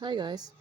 Hi, guys.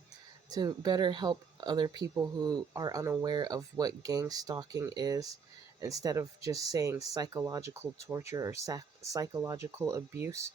To better help other people who are unaware of what gang stalking is, instead of just saying psychological torture or psychological abuse,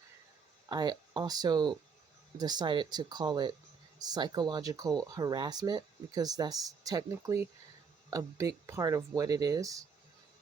I also decided to call it psychological harassment because that's technically a big part of what it is.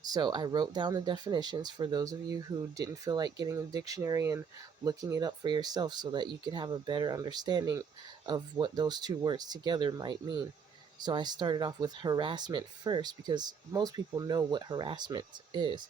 So I wrote down the definitions for those of you who didn't feel like getting a dictionary and looking it up for yourself so that you could have a better understanding of what those two words together might mean. So I started off with harassment first because most people know what harassment is.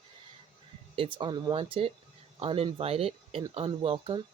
It's unwanted, uninvited, and unwelcome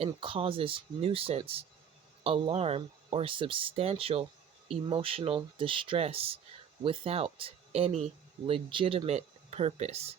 and causes nuisance, alarm, or substantial emotional distress without any legitimate purpose.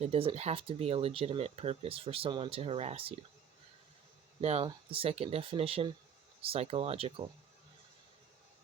It doesn't have to be a legitimate purpose for someone to harass you. Now, the second definition, psychological,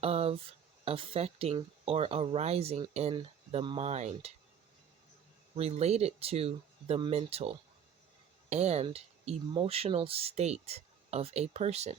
of affecting or arising in the mind, related to the mental and emotional state of a person.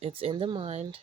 It's in the mind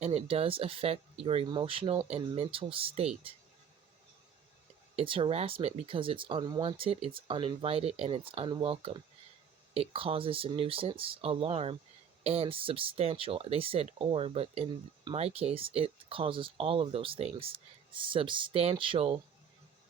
and it does affect your emotional and mental state. It's harassment because it's unwanted, it's uninvited, and it's unwelcome. It causes a nuisance, alarm, and substantial. They said or, but in my case, it causes all of those things. Substantial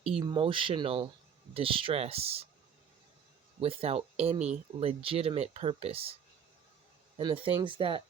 emotional distress without any legitimate purpose. And the things that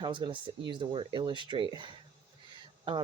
I was going to use the word illustrate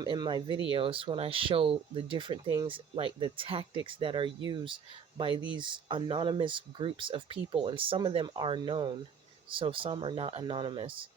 in my videos when I show the different things like the tactics that are used by these anonymous groups of people, and some of them are known, so some are not anonymous.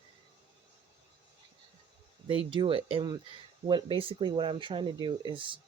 They do it, and what I'm trying to do is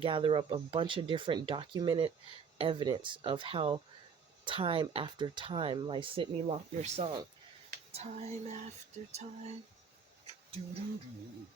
gather up a bunch of different documented evidence of how time after time, like Sydney Lochner's song, time after time, doo-doo-doo.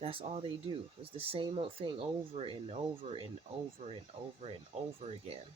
That's all they do. It's the same old thing over and over and over and over and over again.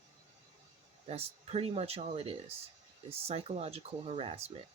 That's pretty much all it is. It's psychological harassment.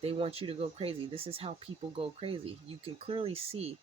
They want you to go crazy. This is how people go crazy. You can clearly see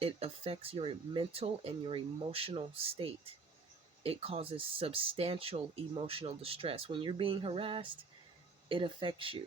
it affects your mental and your emotional state. It causes substantial emotional distress. When you're being harassed, it affects you.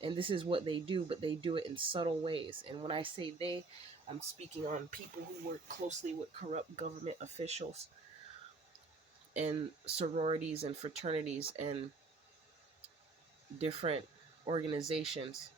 And this is what they do, but they do it in subtle ways. And when I say they, I'm speaking on people who work closely with corrupt government officials and sororities and fraternities and different organizations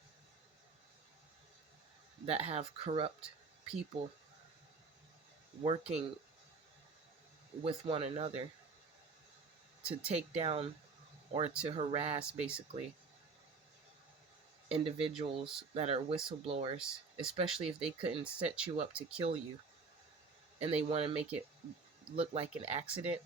that have corrupt people working with one another to take down or to harass basically individuals that are whistleblowers, especially if they couldn't set you up to kill you and they want to make it look like an accident,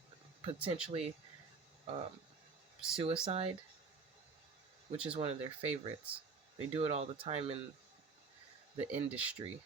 potentially um, suicide, which is one of their favorites. They do it all the time in the industry,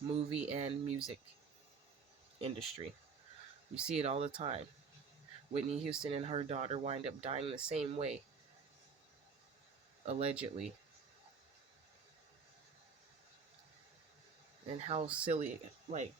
movie and music industry. You see it all the time. Whitney Houston and her daughter wind up dying the same way, allegedly. And how silly, like,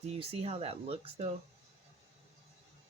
do you see how that looks though?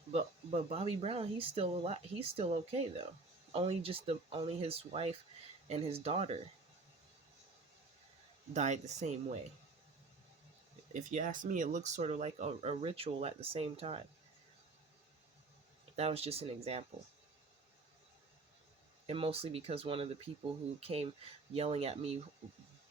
But Bobby Brown, he's still alive. He's still okay though. Only his wife and his daughter died the same way. If you ask me, it looks sort of like a ritual at the same time. That was just an example. And mostly because one of the people who came yelling at me,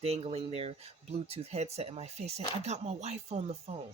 dangling their Bluetooth headset in my face, said, I got my wife on the phone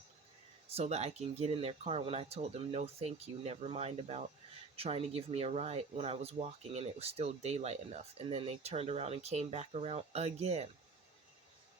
so that I can get in their car when I told them, no, thank you. Never mind about trying to give me a ride when I was walking and it was still daylight enough. And then they turned around and came back around again.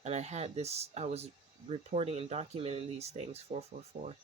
And I was reporting and documenting these things, 444.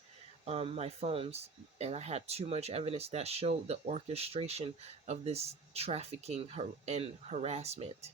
My phones, and I had too much evidence that showed the orchestration of this trafficking and harassment.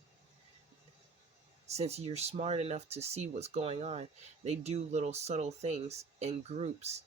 Since you're smart enough to see what's going on, they do little subtle things in groups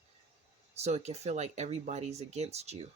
so it can feel like everybody's against you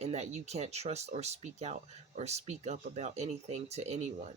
and that you can't trust or speak out or speak up about anything to anyone.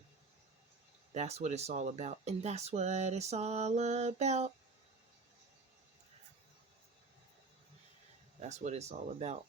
That's what it's all about. And that's what it's all about. That's what it's all about.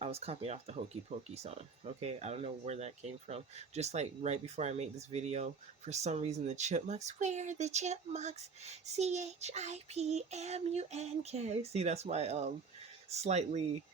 I was copying off the Hokey Pokey song. Okay, I don't know where that came from. Just like right before I made this video, for some reason the Chipmunks, we're the Chipmunks, Chipmunk. See, that's my slightly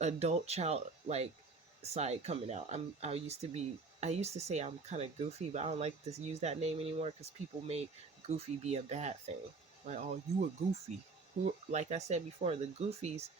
adult child like side coming out. I used to say I'm kind of goofy, but I don't like to use that name anymore because people made goofy be a bad thing. Like, oh, you a goofy. Who, like I said before, the goofies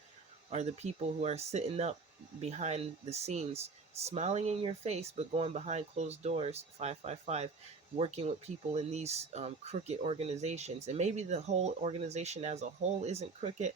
are the people who are sitting up behind the scenes, smiling in your face, but going behind closed doors, 555, working with people in these crooked organizations. And maybe the whole organization as a whole isn't crooked,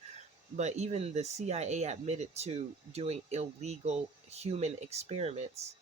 but even the CIA admitted to doing illegal human experiments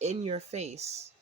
in your face.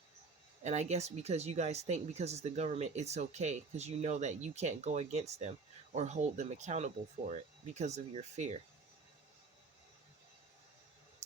And I guess because you guys think because it's the government, it's okay, because you know that you can't go against them or hold them accountable for it because of your fear.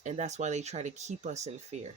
And that's why they try to keep us in fear.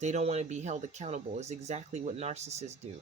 They don't want to be held accountable. Is exactly what narcissists do.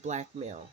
Blackmail.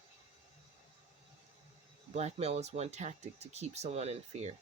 Blackmail is one tactic to keep someone in fear.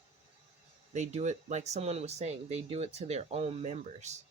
They do it, like someone was saying, they do it to their own members.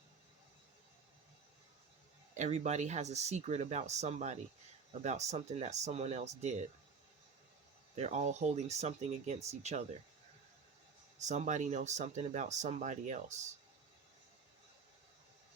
Everybody has a secret about somebody, about something that someone else did. They're all holding something against each other. Somebody knows something about somebody else.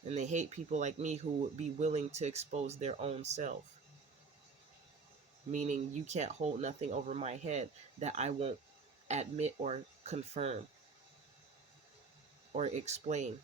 And they hate people like me who would be willing to expose their own self. Meaning you can't hold nothing over my head that I won't admit or confirm or explain.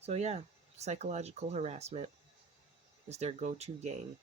So yeah, psychological harassment is their go-to game.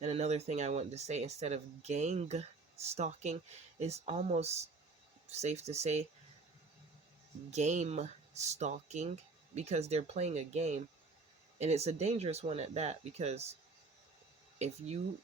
And another thing I wanted to say, instead of gang stalking, is almost safe to say game stalking, because they're playing a game. And it's a dangerous one at that, because if you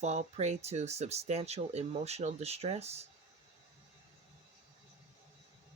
fall prey to substantial emotional distress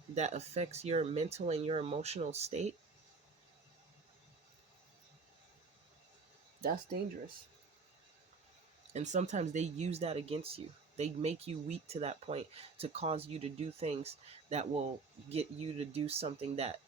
that affects your mental and your emotional state, that's dangerous. And sometimes they use that against you. They make you weak to that point to cause you to do things that will get you to do something that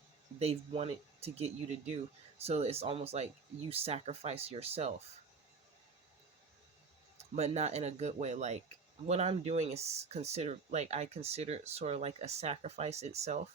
they've wanted to get you to do. So it's almost like you sacrifice yourself, but not in a good way. Like what I'm doing is considered, like I consider it sort of like a sacrifice itself,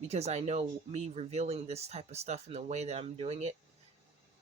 because I know me revealing this type of stuff in the way that I'm doing it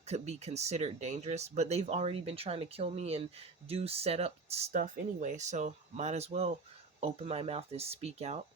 could be considered dangerous, but they've already been trying to kill me and do set up stuff anyway, so might as well open my mouth and speak out.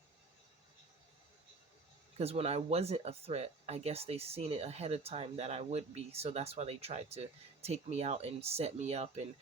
Because when I wasn't a threat, I guess they seen it ahead of time that I would be, so that's why they tried to take me out and set me up and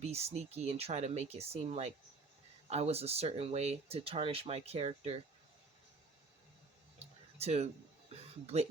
be sneaky and try to make it seem like I was a certain way to tarnish my character, to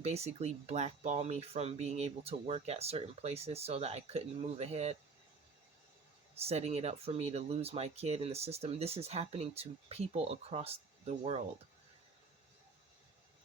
basically blackball me from being able to work at certain places so that I couldn't move ahead, setting it up for me to lose my kid in the system. This is happening to people across the world.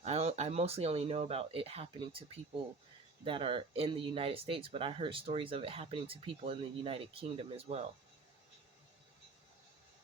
I mostly only know about it happening to people that are in the United States, but I heard stories of it happening to people in the United Kingdom as well.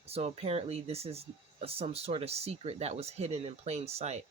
So apparently this is some sort of secret that was hidden in plain sight,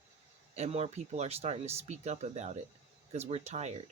and more people are starting to speak up about it because we're tired.